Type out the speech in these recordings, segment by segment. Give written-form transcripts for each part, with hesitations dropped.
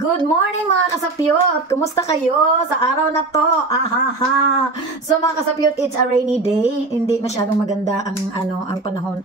Good morning mga kasapyot! Kumusta kayo sa araw na to? Ahaha! So mga kasapyot, it's a rainy day. Hindi masyadong maganda ang panahon.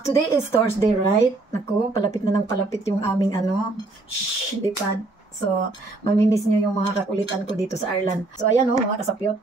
Today is Thursday, right? Naku, palapit na ng palapit yung aming lipad. So, mamimiss nyo yung mga kakulitan ko dito sa Ireland. So, ayan mga kasapyot.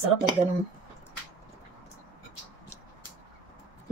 Sarap talaga nung...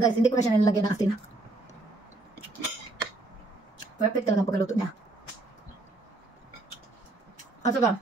Guys, hindi ko na siya nilalagyan ng asin. Perfect talaga ang pagkaluto niya. At saka,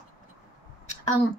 ang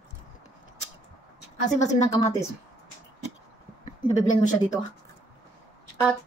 asim-asim ng kamatis, nabiblend mo siya dito. At,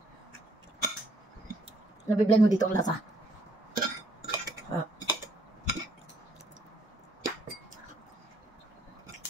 nabiblend mo dito ang lasa.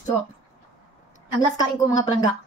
So, ang last kain ko mga palangga,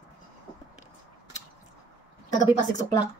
kagabi pa 6 o'clock.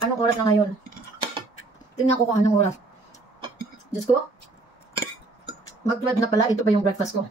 Anong oras na ngayon? Tingnan ko kung anong oras. Diyos ko, mag-12 na pala. Ito pa yung breakfast ko.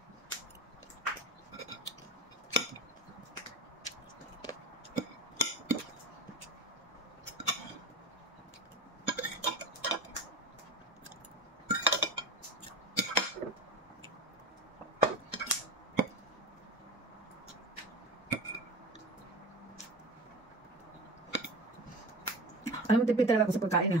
Alam mo, tipid talaga ako sa pagkain .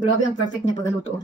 Grabe ang perfect niya paghaluto.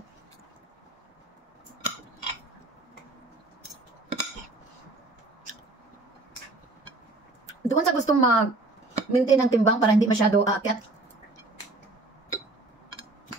Doon sa gustong mag-maintain ng timbang para hindi masyado aakyat,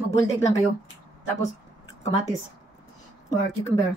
mag-boiled egg lang kayo. Tapos, kamatis or cucumber.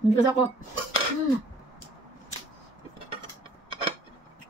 Hindi kasi ako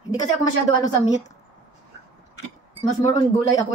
hindi kasi ako masyado sa meat. Mas more on gulay ako .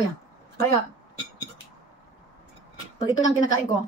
Kaya pag ito lang kinakain ko,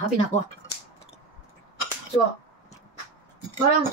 happy na ako. So parang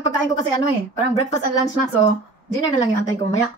pagkain ko kasi parang breakfast and lunch na. So dinner na lang yung antay ko mamaya.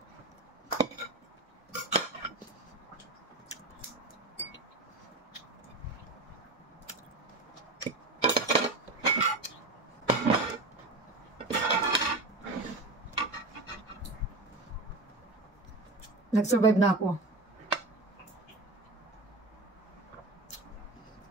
Nag-survive na ako.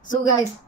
So guys,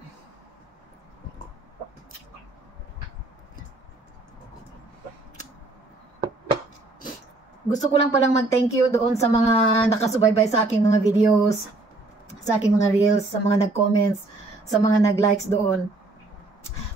gusto ko lang palang mag-thank you doon sa mga nakasubaybay sa aking mga videos, sa aking mga reels, sa mga nag-comments, sa mga nag-likes doon.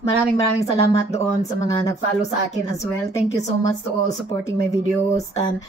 Maraming salamat doon sa mga nag-follow sa akin as well. Thank you so much to all supporting my videos, and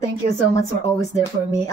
thank you so much for always there for me.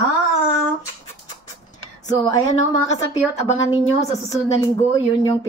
So, ayan mga kasapyot, abangan ninyo sa susunod na linggo. Yun yung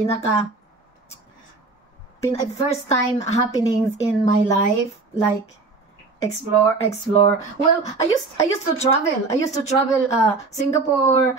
first time happenings in my life. Like, explore. Well, I used to travel. I used to travel Singapore,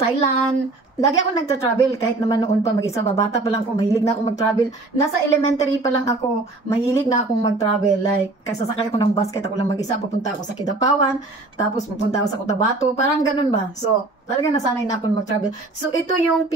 Thailand. Lagi ako nagta-travel kahit naman noon pa mag-isa. Babata pa lang ako, mahilig na ako mag-travel. Nasa elementary pa lang ako, mahilig na akong mag-travel. Like, kasasakay ako ng bus kahit ako lang mag-isa, pupunta ako sa Kidapawan, tapos pupunta ako sa Cotabato, parang ganun ba? So, talagang nasanay na akong mag-travel. So, ito yung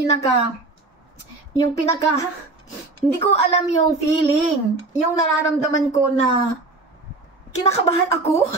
hindi ko alam yung feeling, yung nararamdaman ko na kinakabahan ako.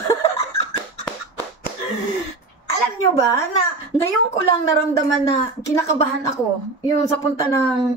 Alam nyo ba na ngayon ko lang naramdaman na kinakabahan ako yung sa punta ng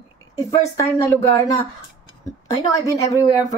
first time na lugar na I know I've been everywhere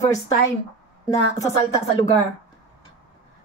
first time na sasalta sa lugar.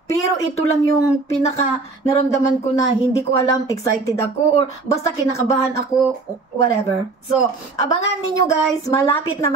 Pero ito lang yung pinaka naramdaman ko na hindi ko alam, excited ako or basta kinakabahan ako, whatever. So, abangan ninyo guys, malapit na.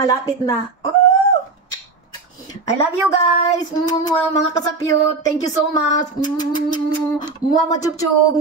I love you guys, mga kasapyot. Thank you so much. Mwah, chuk chuk.